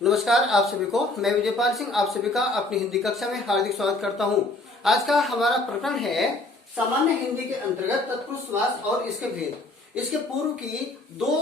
नमस्कार आप सभी को। मैं विजयपाल सिंह आप सभी का अपनी हिंदी कक्षा में हार्दिक स्वागत करता हूं। आज का हमारा प्रकरण है सामान्य हिंदी के अंतर्गत तत्पुरुष समास और इसके भेद। इसके पूर्व की दो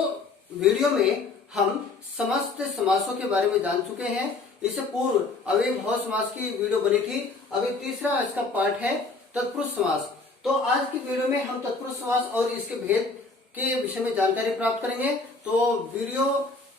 वीडियो में हम समस्त समासों के बारे में जान चुके हैं। इससे पूर्व अव्ययभाव समास की वीडियो बनी थी। अभी तीसरा इसका पार्ट है तत्पुरुष समास। तो आज की वीडियो में हम तत्पुरुष समास और इसके भेद के विषय में जानकारी प्राप्त करेंगे। तो वीडियो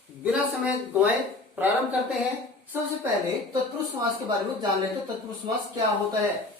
बिना समय गंवाए प्रारंभ करते हैं। सबसे पहले तत्पुरुष समास के बारे में जान लेते हैं। तत्पुरुष समास क्या होता है?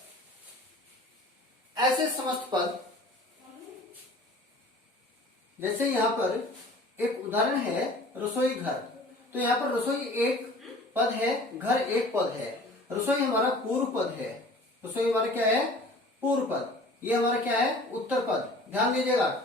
ऐसे समस्त पद, जैसे यहां पर एक उदाहरण है रसोई घर। तो यहां पर रसोई एक पद है, घर एक पद है। रसोई हमारा पूर्व पद है। रसोई हमारा क्या है? पूर्व पद। ये हमारा क्या है? उत्तर पद। ध्यान दीजिएगा,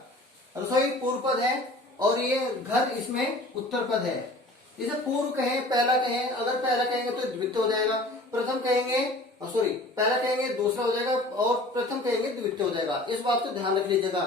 रसोई पूर्व पद है और ये घर इसमें उत्तर पद है। इसे पूर्व कहें, पहला कहें, अगर पहला कहेंगे तो द्वितीय हो जाएगा, प्रथम कहेंगे पहला कहेंगे दूसरा हो जाएगा और प्रथम कहेंगे द्वितीय हो जाएगा। इस बात को ध्यान रख लीजिएगा।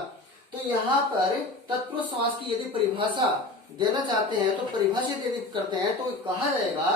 तो यहाँ पर तत्पुरुष समास की यदि परिभाषा देना चाहते हैं तो परिभाषित यदि करते हैं तो कहा जाएगा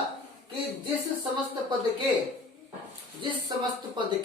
कि जिस समस्त पद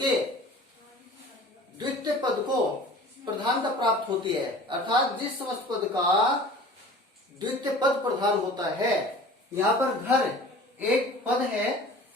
के द्वितीय पद को प्रधानता प्राप्त होती है, अर्थात जिस समस्त पद का द्वितीय पद प्रधान होता है। यहाँ पर घर एक पद है,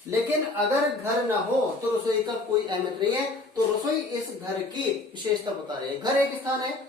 लेकिन अगर घर ना हो तो रसोई का कोई अहमियत नहीं है। तो रसोई इस घर की विशेषता बता रहे हैं। घर एक स्थान है,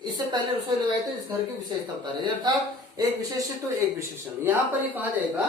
इससे पहले रसोई लगाए तो इस घर की विशेषता बता रहे हैं, अर्थात एक विशेषण तो एक विशेषण। यहाँ पर ये कहा जाएगा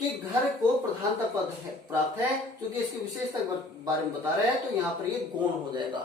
कि घर को प्रधानता पद प्राप्त है, क्योंकि इसकी विशेषता के बारे में बता रहे हैं। तो यहाँ पर ये गौण हो जाएगा।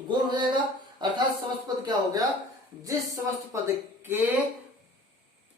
तो गौण हो जाएगा अर्थात समस्त पद क्या हो गया? जिस समस्त पद के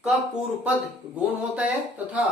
का पूर्व पद गौण होता है तथा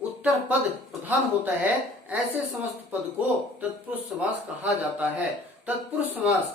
उत्तर पद प्रधान होता है, ऐसे समस्त पद को तत्पुरुष समास कहा जाता है। तत्पुरुष समास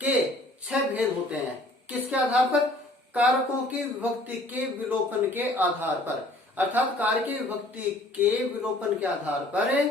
के 6 भेद होते हैं। किसके आधार पर? कारकों की विभक्ति के विलोपन के आधार पर, अर्थात कारक की विभक्ति के विलोपन के आधार पर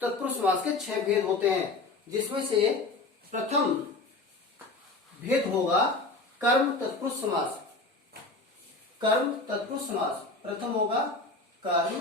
तत्पुरुष समास के 6 भेद होते हैं। जिसमें से प्रथम भेद होगा कर्म तत्पुरुष समास। कर्म तत्पुरुष समास प्रथम होगा कर्म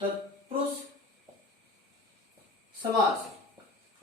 तत्पुरुष समास।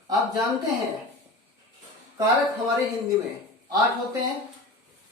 आप जानते हैं कारक हमारे हिंदी में 8 होते हैं।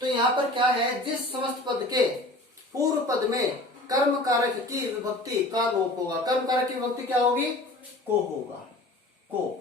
तो यहां पर क्या है? जिस समस्त पद के पूर्व पद में कर्म कारक की विभक्ति का लोप होगा। कर्म कारक की विभक्ति क्या होगी? को होगा। को।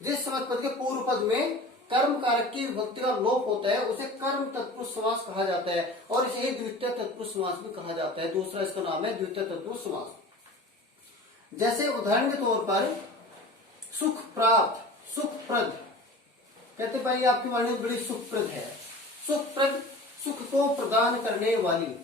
जिस समस्त पद के पूर्व पद में कर्म कारक की विभक्ति का लोप होता है उसे कर्म तत्पुरुष समास कहा जाता है, और इसे ही द्वितीय तत्पुरुष समास भी कहा जाता है। दूसरा इसका नाम है द्वितीय तत्पुरुष समास। जैसे उदाहरण के तौर पर सुख प्राप्त, सुखप्रद। कहते भाई आपकी वाणी बड़ी सुखप्रद है। सुखप्रद, सुख को प्रदान करने वाली।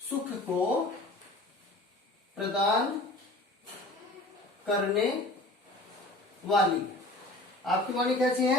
सुख को प्रदान करने वाली। आपकी वाणी कैसी है?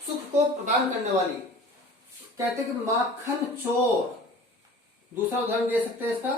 सुख को प्रदान करने वाली। कहते कि माखन चोर। दूसरा उदाहरण दे सकते हैं इसका,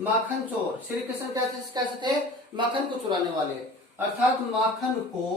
माखन चोर। श्री कृष्ण कैसे थे? माखन को चुराने वाले, अर्थात माखन को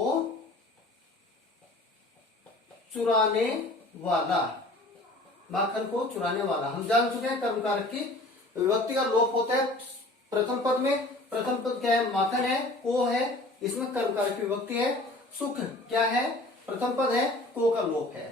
चुराने वाला। माखन को चुराने वाला। हम जान चुके हैं कर्म कारक की विभक्ति का लोप होता है प्रथम पद में। प्रथम पद क्या है? माखन है, को है, इसमें कर्म कारक की विभक्ति है। सुख क्या है? प्रथम पद है, को का लोप है,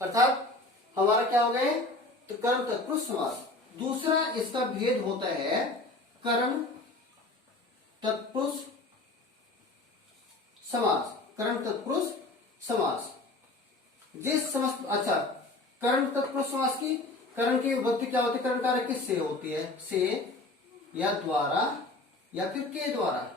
अर्थात हमारा क्या हो गए? तो कर्म तत्पुरुष समास। दूसरा इसका भेद होता है कर्म तत्पुरुष समास। कर्म तत्पुरुष समास जिस समस्त कर्म तत्पुरुष समास की कर्म की विभक्ति क्या होती है? कर्म कारक की से होती है, से या द्वारा या फिर के द्वारा।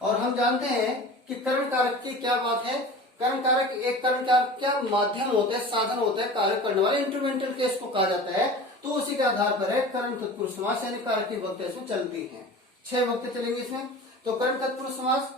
और हम जानते हैं कि कर्म कारक की क्या बात है? कर्म कारक एक कर्म कारक क्या माध्यम होता है, साधन होता है, कार्य करने वाले, इंस्ट्रूमेंटल केस को कहा जाता है। तो उसी के आधार पर है कर्म तत्पुरुष समास, यानी कारक की विभक्ति इसमें चलती है। 6 विभक्ति चलेंगी इसमें। तो कर्म तत्पुरुष समास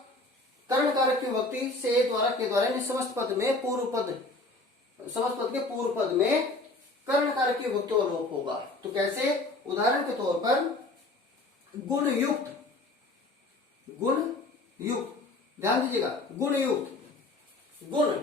कर्म कारक की विभक्ति से द्वारा के द्वारा, यानी समस्त पद में पूर्व पद, समस्त पद के पूर्व पद में कर्ण कारक की विभक्ति का लोप होगा। तो कैसे? उदाहरण के तौर पर गुण युक्त। गुण युक्त, ध्यान दीजिएगा, गुण युक्त। गुण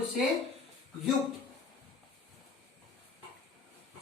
से युक्त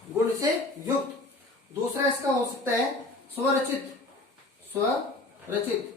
गुण से युक्त। दूसरा इसका हो सकता है स्वरचित, स्वरचित,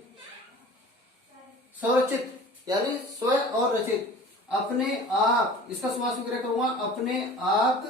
स्वरचित यानी स्व और रचित, अपने आप। इसका समास विग्रह करूंगा, अपने आप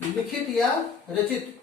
लिखित या रचित।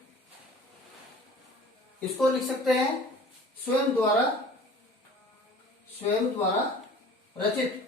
इसको लिख सकते हैं स्वयं द्वारा, स्वयं द्वारा रचित।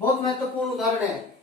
बहुत महत्वपूर्ण उदाहरण है।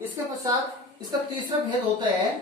इसके पश्चात इसका तीसरा भेद होता है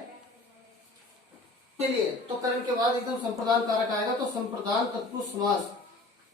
के लिए, तो करण के बाद एकदम संप्रदान कारक आएगा, तो संप्रदान तत्पुरुष समास।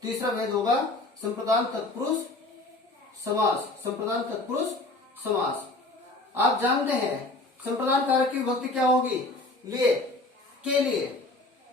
तीसरा भेद होगा संप्रदान तत्पुरुष समास, संप्रदान तत्पुरुष समास। आप जानते हैं संप्रदान कारक की विभक्ति क्या होगी? लिए, के लिए,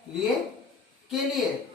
लिए, के लिए।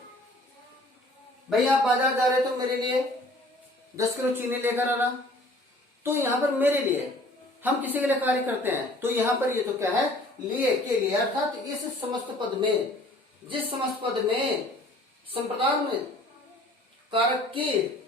भाई आप बाजार जा रहे तो मेरे लिए 10 किलो चीनी लेकर आना, तो यहां पर मेरे लिए, हम किसी के लिए कार्य करते हैं, तो यहां पर ये तो क्या है? लिए, के लिए। अर्थात इस समस्त पद में, जिस समस्त पद में संप्रदान में कारक की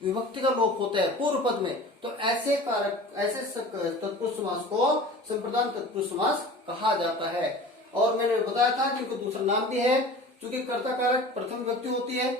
विभक्ति का लोप होता है पूर्व पद में, तो ऐसे कारक, ऐसे तत्पुरुष समास को संप्रदान तत्पुरुष समास कहा जाता है। और मैंने बताया था कि इनको दूसरा नाम भी है, क्योंकि कर्ता कारक प्रथम विभक्ति होती है,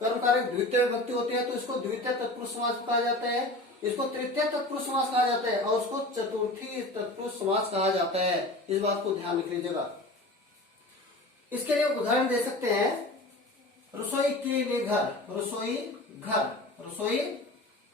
कर्म कारक द्वितीय विभक्ति होती है, तो इसको द्वितीय तत्पुरुष समास कहा जाता है, इसको तृतीय तत्पुरुष समास कहा जाता है, और उसको चतुर्थी तत्पुरुष समास कहा जाता है। इस बात को ध्यान रख लीजिएगा। इसके लिए उदाहरण दे सकते हैं, रसोई के लिए घर, रसोई घर, रसोई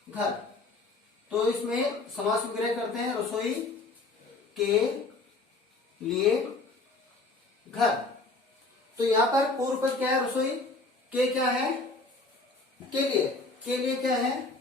घर। तो इसमें समास विग्रह करते हैं रसोई के लिए घर। तो यहां पर पूर्व पद क्या है? रसोई के क्या है? के लिए, के लिए क्या है?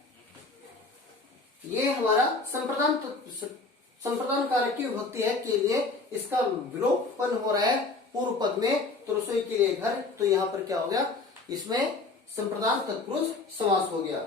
ये हमारा संप्रदान कारक की विभक्ति है के लिए, इसका विलोपन हो रहा है पूर्व पद में, तो रसोई के लिए घर। तो यहां पर क्या हो गया? इसमें संप्रदान तत्पुरुष समास हो गया।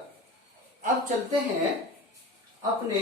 अब चलते हैं अपने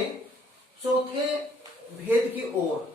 चौथे भेद की ओर।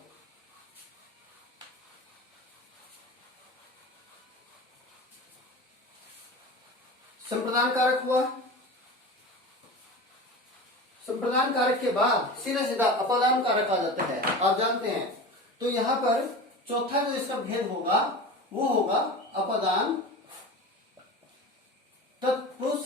संप्रदान कारक हुआ, संप्रदान कारक के बाद सीधा सीधा अपादान कारक आ जाता है, आप जानते हैं। तो यहां पर चौथा जो इसका भेद होगा वो होगा अपादान तत्पुरुष,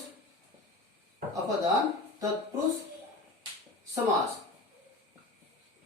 अपादान तत्पुरुष समास।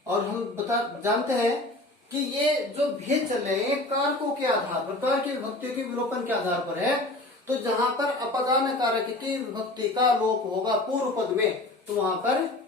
और हम जानते हैं कि ये जो भेद चल रहे हैं कारकों के आधार पर, कारक की विभक्ति के विलोपन के आधार पर है। तो जहां पर अपादान कारक की विभक्ति का लोप होगा पूर्व पद में, तो वहां पर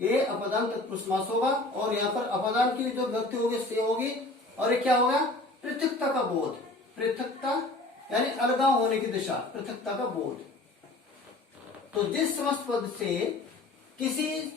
ये अपादान तत्पुरुष समास होगा। और यहाँ पर अपादान की जो विभक्ति होगी से होगी, और ये क्या होगा? पृथकता का बोध, पृथकता यानी अलगाव होने की दिशा, पृथकता का बोध। तो जिस समस्त पद से किसी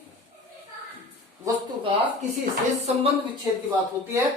वस्तु का किसी से संबंध विच्छेद की बात होती है,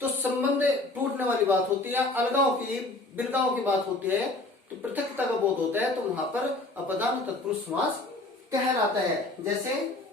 तो संबंध टूटने वाली बात होती है, अलगाव की, बिलगाव की बात होती है, तो पृथकता का बोध होता है, तो वहां पर अपादान तत्पुरुष समास कहलाता है। जैसे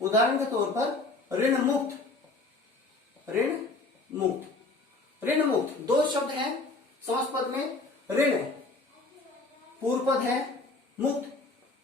उदाहरण के तौर पर ऋण मुक्त, ऋण मुक्त, ऋण मुक्त। दो शब्द हैं समस्त पद में, ऋण पूर्व पद है, मुक्त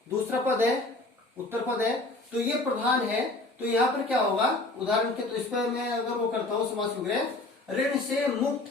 दूसरा पद है, उत्तर पद है, तो ये प्रधान है। तो यहां पर क्या होगा? उदाहरण के तो इस पर मैं अगर वो करता हूं समास विग्रह, ऋण से मुक्त,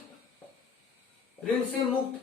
ऋण से मुक्त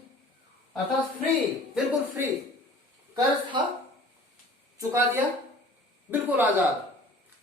अर्थात फ्री, बिल्कुल फ्री, कर्ज था चुका दिया, बिल्कुल आजाद,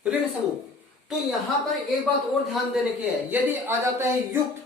ऋण से मुक्त। तो यहां पर एक बात और ध्यान देने की है, यदि आ जाता है युक्त,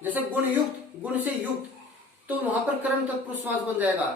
जैसे गुण युक्त, गुण से युक्त, तो वहां पर कर्म तत्पुरुष समास बन जाएगा,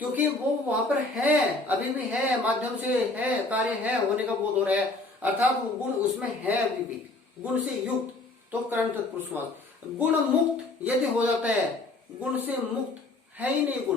क्योंकि वो वहां पर है, अभी भी है, माध्यम से है, कार्य है, होने का बोध हो रहा है, अर्थात वो गुण उसमें है अभी भी, गुण से युक्त, तो कर्म तत्पुरुष समास। गुण मुक्त यदि हो जाता है, गुण से मुक्त है ही नहीं गुण,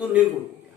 तो निर्गुण हो गया।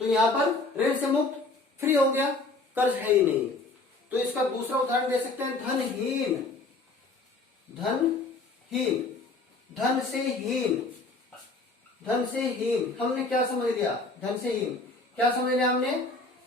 तो यहां पर ऋण से मुक्त, फ्री हो गया, कर्ज है ही नहीं। तो इसका दूसरा उदाहरण दे सकते हैं धनहीन, धनहीन, धन से हीन, धन से हीन। हमने क्या समझ लिया? धन से हीन क्या समझ लिया हमने?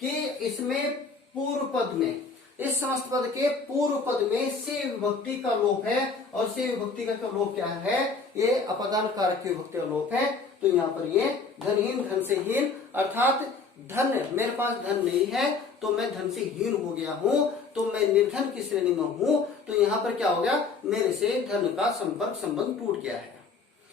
कि इसमें पूर्व पद में, इस समस्त पद के पूर्व पद में से विभक्ति का लोप है, और से विभक्ति का लोप क्या है? ये अपादान कारक की विभक्ति का लोप है। तो यहाँ पर ये धनहीन, धन से हीन, अर्थात धन, मेरे पास धन नहीं है तो मैं धन से हीन हो गया हूं, तो मैं निर्धन की श्रेणी में हूं, तो यहां पर क्या हो गया, मेरे से धन का संपर्क संबंध टूट गया है।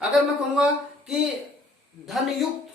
अगर मैं कहूंगा कि धन युक्त,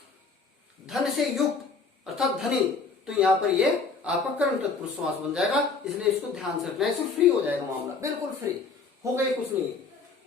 धन से युक्त अर्थात धनी, तो यहां पर ये आपका कर्म तत्पुरुष समास बन जाएगा। इसलिए इसको ध्यान से रखना है, इससे फ्री हो जाएगा मामला, बिल्कुल फ्री हो गए, कुछ नहीं।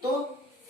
तो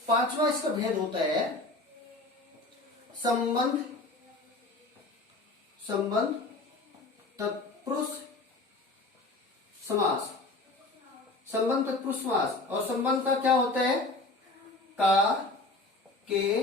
पांचवा इसका भेद होता है संबंध, संबंध तत्पुरुष समास, संबंध तत्पुरुष समास। और संबंध का क्या होता है, का, के,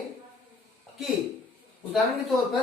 की। उदाहरण के तौर पर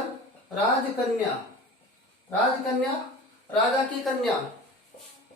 राजकन्या, राजकन्या, राजा की कन्या,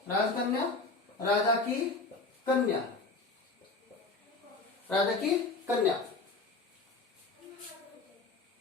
राजकन्या, राजा की कन्या, राजा की कन्या।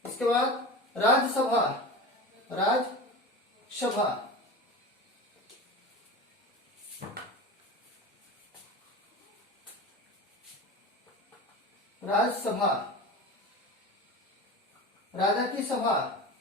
इसके बाद राजसभा, राजसभा, राजसभा, राजा की सभा,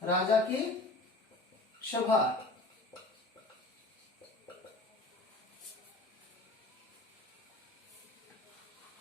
राजा की सभा।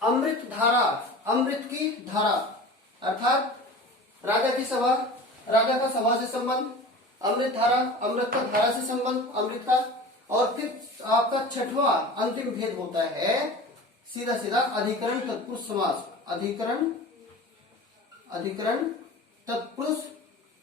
अमृत धारा, अमृत की धारा, अर्थात राजा की सभा, राजा का सभा से संबंध, अमृत धारा, अमृत का धारा से संबंध, अमृत का। और फिर आपका छठवा अंतिम भेद होता है सीधा सीधा अधिकरण तत्पुरुष समास, अधिकरण, अधिकरण तत्पुरुष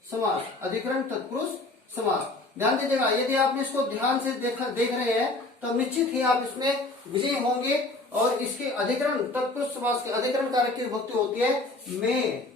समास, अधिकरण तत्पुरुष समास। ध्यान दीजिएगा, यदि आपने इसको ध्यान से देख रहे हैं तो निश्चित ही आप इसमें विजयी होंगे। और इसके अधिकरण तत्पुरुष समास के अधिकरण कारक की विभक्ति होती है में,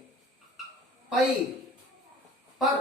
पई, पर।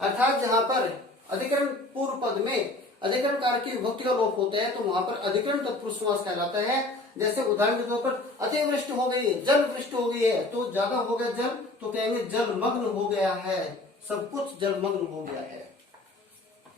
अर्थात जहां पर अधिकरण पूर्व पद में अधिकरण कारक की विभक्ति का लोप होता है तो वहां पर अधिकरण तत्पुरुष समास कहलाता है। जैसे उदाहरण के तौर पर अतिवृष्टि हो गई है, जल वृष्टि हो गई है, तो ज्यादा हो गया जल, तो कहेंगे जलमग्न हो गया है, सब कुछ जलमग्न हो गया है।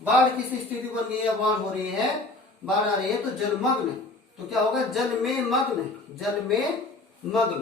बाढ़ की स्थिति बन गई है, बाढ़ हो रही है, बाढ़ आ रही है, तो जलमग्न, तो क्या होगा, जल में मग्न, जल में मग्न।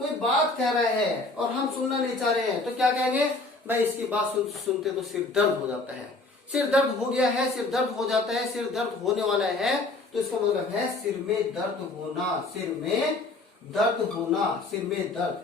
कोई बात कह रहा है और हम सुनना नहीं चाह रहे हैं तो क्या कहेंगे, भाई इसकी बात सुनते तो सिर दर्द हो जाता है, सिर दर्द हो गया है, सिर दर्द हो जाता है, सिर दर्द होने वाला है, तो इसका मतलब है सिर में दर्द होना, सिर में दर्द होना, सिर में दर्द।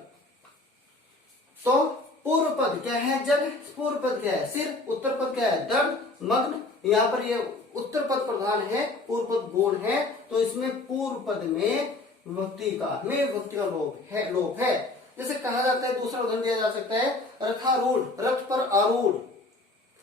तो पूर्व पद क्या है, जल, पूर्व पद क्या है, सिर, उत्तर पद क्या है, दर्द, मग्न। यहाँ पर ये उत्तर पद प्रधान है, पूर्व पद गौण है, तो इसमें पूर्व पद में विभक्ति का, में विभक्ति का लोप है। जैसे कहा जाता है, दूसरा उदाहरण दिया जा सकता है, रथारूढ़, रथ पर आरूढ़,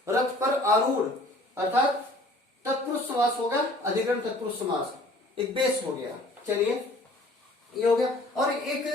रथ पर आरूढ़, अर्थात तत्पुरुष समास हो गया, अधिकरण तत्पुरुष समास, एक बेस हो गया। चलिए ये हो गया। और एक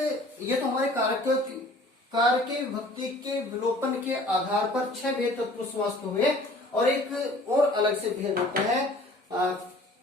ये तो हमारे कारक के विभक्ति के विलोपन के आधार पर 6 भेद तत्पुरुष समास के हुए। और एक और अलग से भेद होता है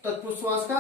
तत्पुरुष समास का,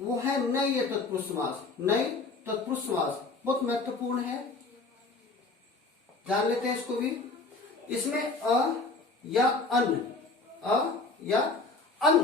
वो है नई तत्पुरुष समास, नई तत्पुरुष समास, बहुत महत्वपूर्ण है, जान लेते हैं इसको भी। इसमें अ या अन, अ या अन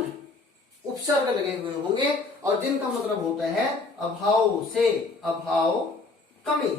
उपसर्ग लगे हुए होंगे और जिनका मतलब होता है अभाव से, अभाव, कमी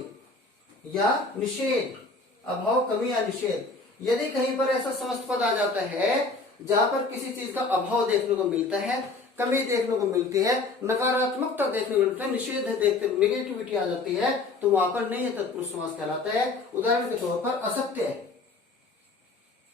या निषेध, अभाव, कमी या निषेध। यदि कहीं पर ऐसा समस्त पद आ जाता है जहां पर किसी चीज का अभाव देखने को मिलता है, कमी देखने को मिलती है, नकारात्मकता देखने को मिलती है, निषेध देखते, नेगेटिविटी आ जाती है, तो वहां पर नहीं तत्पुरुष समास कहलाता है। उदाहरण के तौर पर असत्य,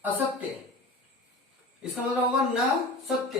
असत्य, इसका मतलब होगा न सत्य।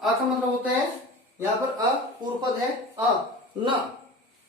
अ का मतलब होता है, यहां पर अ पूर्व पद है, अ, न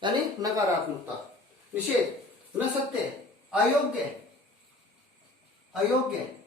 यानी नकारात्मकता, निषेध, न सत्य, अयोग्य, अयोग्य,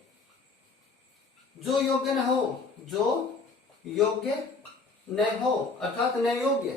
जो योग्य न हो, जो योग्य न हो, अर्थात न योग्य।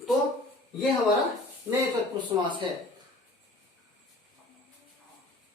तो ये हमारा नए तत्पुरुष समास है।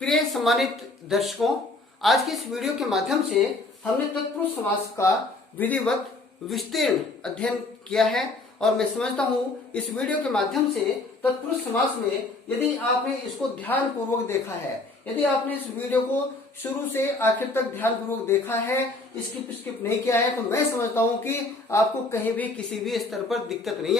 प्रिय सम्मानित दर्शकों, आज की इस वीडियो के माध्यम से हमने तत्पुरुष समास का विधिवत विस्तीर्ण अध्ययन किया है और मैं समझता हूं इस वीडियो के माध्यम से तत्पुरुष समास में यदि आपने इसको ध्यान पूर्वक देखा है, यदि आपने इस वीडियो को शुरू से आखिर तक ध्यान पूर्वक देखा है, स्किप नहीं किया है, तो मैं समझता हूं कि आपको कहीं भी किसी भी स्तर पर दिक्कत नहीं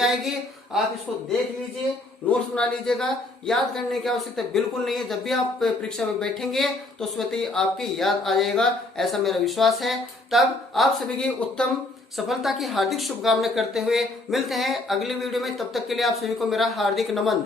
आएगी। आप इसको देख लीजिए, नोट्स बना लीजिएगा, याद करने की आवश्यकता बिल्कुल नहीं है। जब भी आप परीक्षा में बैठेंगे तो स्वतः ही आपकी याद आ जाएगा, ऐसा मेरा विश्वास है। तब आप सभी की उत्तम सफलता की हार्दिक शुभकामनाएं करते हुए मिलते हैं अगली वीडियो में। तब तक के लिए आप सभी को मेरा हार्दिक नमन।